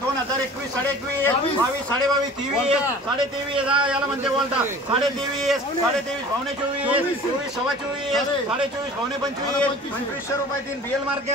2021 22.5 22 22.5 23 23.5 याला म्हणते बोलता 23.5 पावणे 24 24 सव्वा 24 24.5 पावणे 25 2500 रुपये 3 बीएल मार्क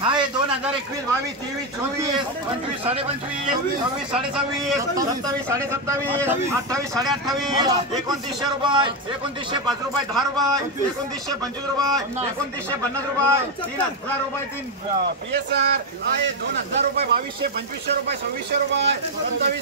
हाय 2021 22 23 24 25 25.5 26 27 27 27 28 28 2900 रुपये 2905 रुपये 10 रुपये 2925 रुपये 2950 रुपये 3000 रुपये 3 पीएसआर हाय 2000 रुपये 2200 2500 रुपये 2600 रुपये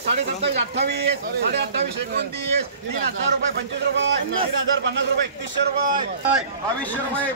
27 27 28 28 29 3000 रुपये 25 रुपये 3050 रुपये 3100 रुपये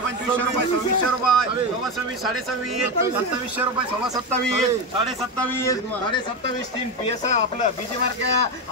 2200 रुपये 2500 रुपये 2600 रुपये 26 27 2700 रुपये 27 27 27 3 पीएस आपलं बीजी मार्क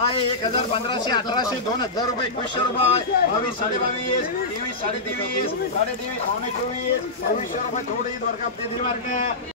आहे 1500 1800 2000 रुपये 2100 रुपये 22 22.5 23 23.5 23.5 पावणे 24 2400 रुपये थोडी वर्ग आपले मार्क